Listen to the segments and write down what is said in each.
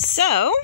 So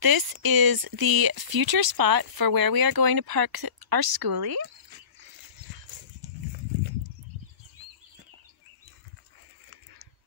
this is the future spot for where we are going to park our Skoolie.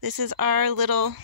This is our little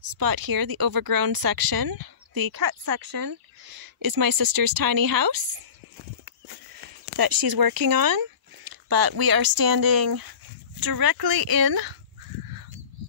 spot here, the overgrown section. The cut section is my sister's tiny house that she's working on, but we are standing directly in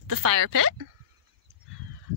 the fire pit.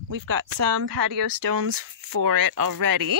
We've got some patio stones for it already,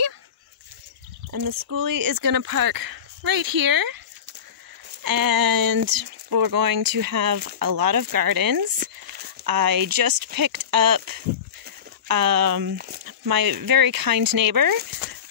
and the Skoolie is going to park right here, and we're going to have a lot of gardens. I just picked up, my very kind neighbor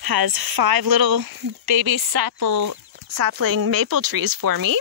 has 5 little baby sapling maple trees for me,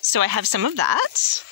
so I have some of that.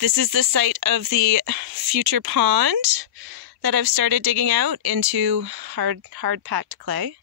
This is the site of the future pond that I've started digging out into hard packed clay,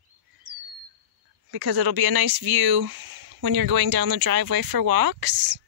because it'll be a nice view when you're going down the driveway for walks.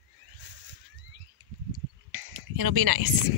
It'll be nice.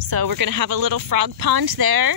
So we're gonna have a little frog pond there,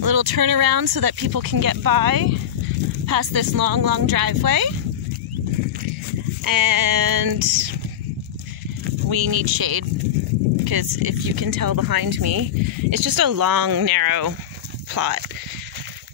a little turnaround so that people can get by past this long driveway. And we need shade, because if you can tell behind me, it's just a long, narrow plot.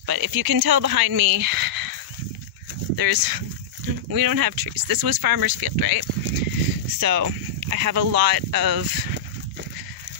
But if you can tell behind me, we don't have trees. This was farmer's field, right? So I have a lot of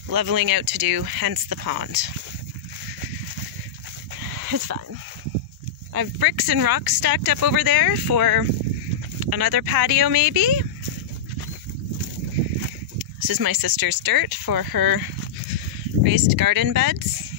leveling out to do, hence the pond. It's fine. I have bricks and rocks stacked up over there for another patio maybe. This is my sister's dirt for her raised garden beds.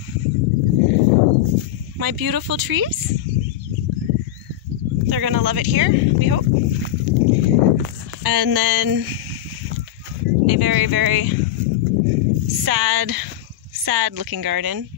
My beautiful trees. They're gonna love it here, we hope. And then a very sad looking garden.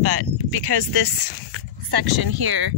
But because this section here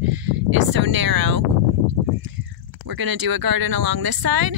is so narrow, we're gonna do a garden along this side,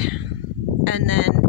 and then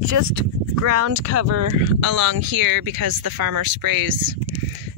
just ground cover along here because the farmer sprays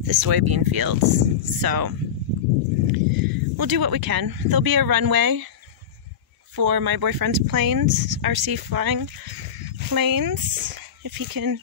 the soybean fields. So we'll do what we can. There'll be a runway for my boyfriend's planes, RC flying planes, if he can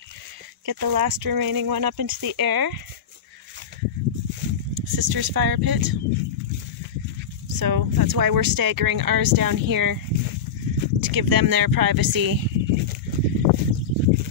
get the last remaining one up into the air. Sister's fire pit. So that's why we're staggering ours down here, to give them their privacy,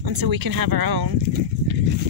and so we can have our own.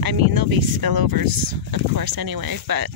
I mean, there'll be spillovers, of course, anyway, but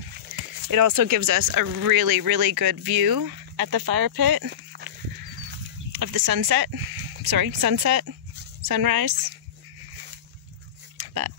it also gives us a really good view at the fire pit of the sunset, sunrise. But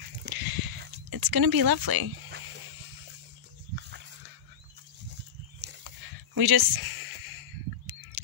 it's gonna be lovely.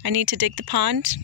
I need to dig the pond,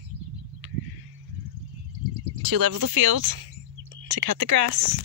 to level the field, to cut the grass,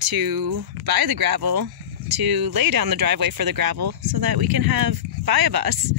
to buy the gravel, to lay down the driveway for the gravel, so that we can buy a bus,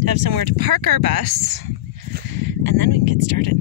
to have somewhere to park our bus, and then we can get started.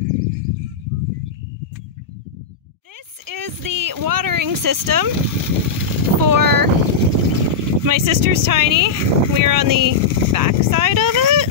This is the watering system for my sister's tiny. We are on the back side of it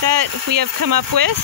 that we have come up with.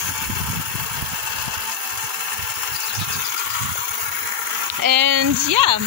And yeah,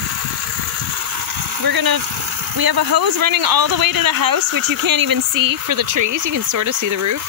we have a hose running all the way to the house, which you can't even see for the trees. You can sort of see the roof.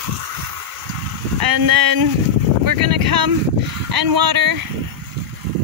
And then we're gonna come and water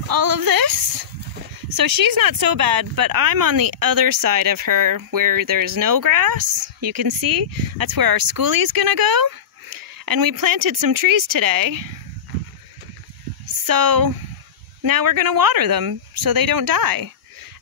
all of this. So she's not so bad, but I'm on the other side of her where there's no grass. You can see, that's where our Skoolie's gonna go. And we planted some trees today. So now we're gonna water them so they don't die.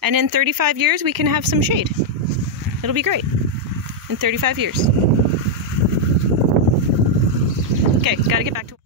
And in 35 years, we can have some shade. It'll be great in 35 years. Okay, gotta get back to...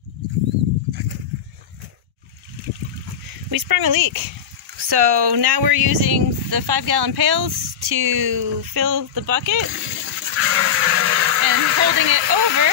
We sprung a leak. So now we're using the 5-gallon pails to fill the bucket and holding it over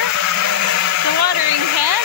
the watering can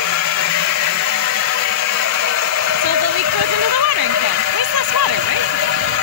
so the leak goes into the watering can. Waste less water, right?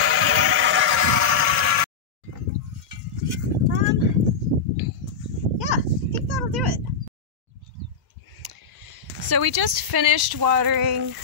So we just finished watering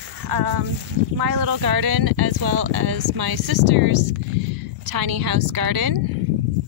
my little garden as well as my sister's tiny house garden.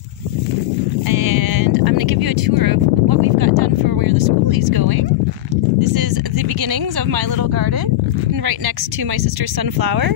And I'm going to give you a tour of what we've got done for where the Skoolie's going. This is the beginnings of my little garden, right next to my sister's sunflower.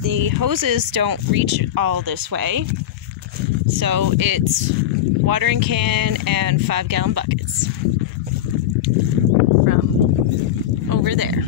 The hoses don't reach all this way, so it's watering can and 5-gallon buckets from over there.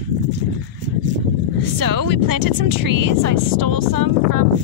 So we planted some trees. I stole some from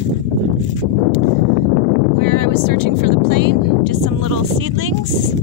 where I was searching for the plane, just some little seedlings.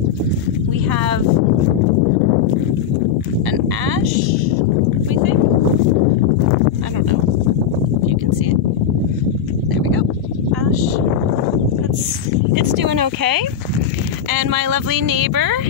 We have an ash, we think. I don't know if you can see it. There we go. Ash. It's doing okay. And my lovely neighbor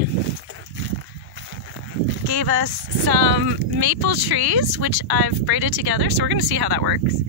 gave us some maple trees, which I've braided together, so we're going to see how that works.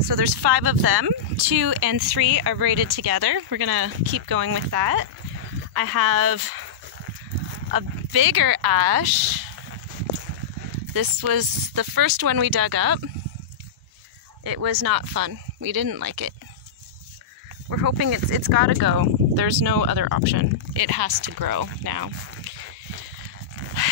So there's 5 of them. 2 and 3 are braided together. We're going to keep going with that. I have a bigger ash. This was the first one we dug up. It was not fun. We didn't like it. We're hoping it's gotta go. There's no other option. It has to grow now.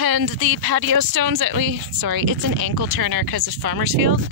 And the patio stones that it's an ankle turner because it's farmer's field.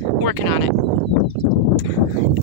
Working on it.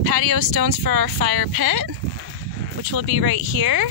Patio stones for our fire pit, which will be right here.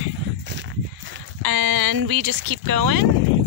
And we just keep going.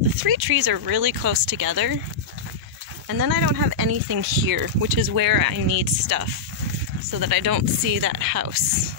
The 3 trees are really close together. And then I don't have anything here, which is where I need stuff so that I don't see that house,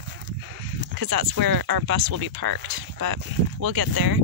because that's where our bus will be parked, but we'll get there.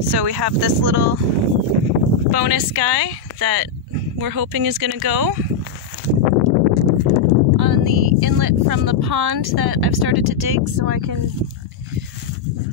So we have this little bonus guy that we're hoping is going to go on the inlet from the pond that I've started to dig so I can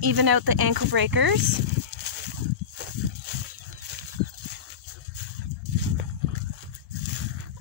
even out the ankle breakers.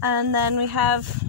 And then we have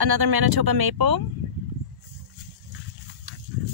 another Manitoba maple.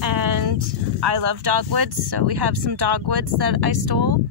And I love dogwoods, so we have some dogwoods that I stole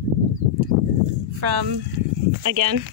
from, again,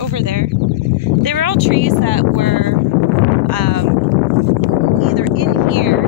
over there. They were all trees that were either in here,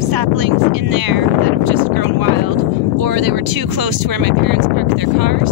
saplings in there that have just grown wild, or they were too close to where my parents park their cars,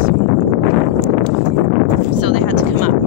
so they had to come up.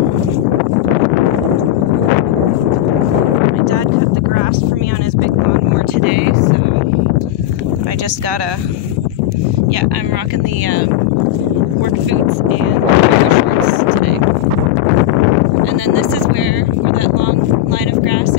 My dad cut the grass for me on his big lawnmower today, so I just gotta, yeah, I'm rocking the work boots and shorts today. And then this is where that long line of grass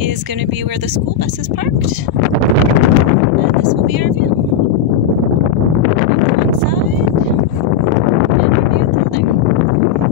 is going to be where the school bus is parked. And this will be our view. On one side, and our view at the other.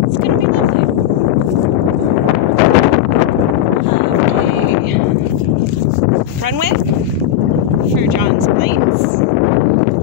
It's going to be lovely. We'll have a runway for John's plates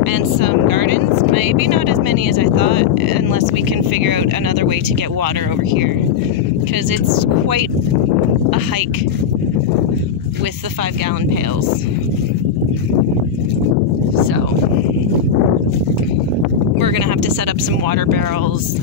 and some gardens. Maybe not as many as I thought, unless we can figure out another way to get water over here, because it's quite a hike with the 5-gallon pails. So we're gonna have to set up some water barrels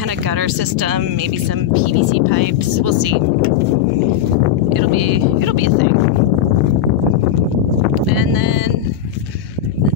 and a gutter system, maybe some PVC pipes. We'll see. It'll be a thing. And then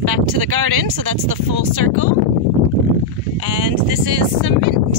back to the garden, so that's the full circle. And this is some mint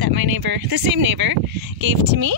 that my neighbor, the same neighbor, gave to me.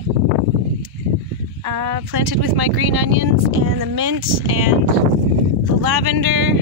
Planted with my green onions and the mint and the lavender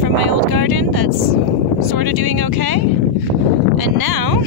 from my old garden that's sort of doing okay. And now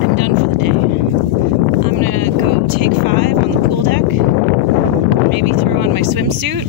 I'm done for the day. I'm gonna go take 5 on the pool deck, maybe throw on my swimsuit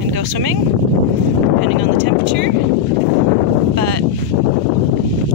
and go swimming, depending on the temperature. But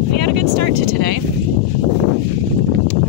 we had a good start to today.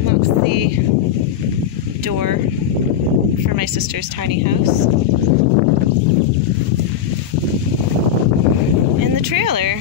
That's the door for my sister's tiny house. And the trailer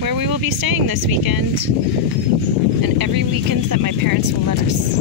where we will be staying this weekend and every weekend that my parents will let us.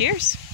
Cheers.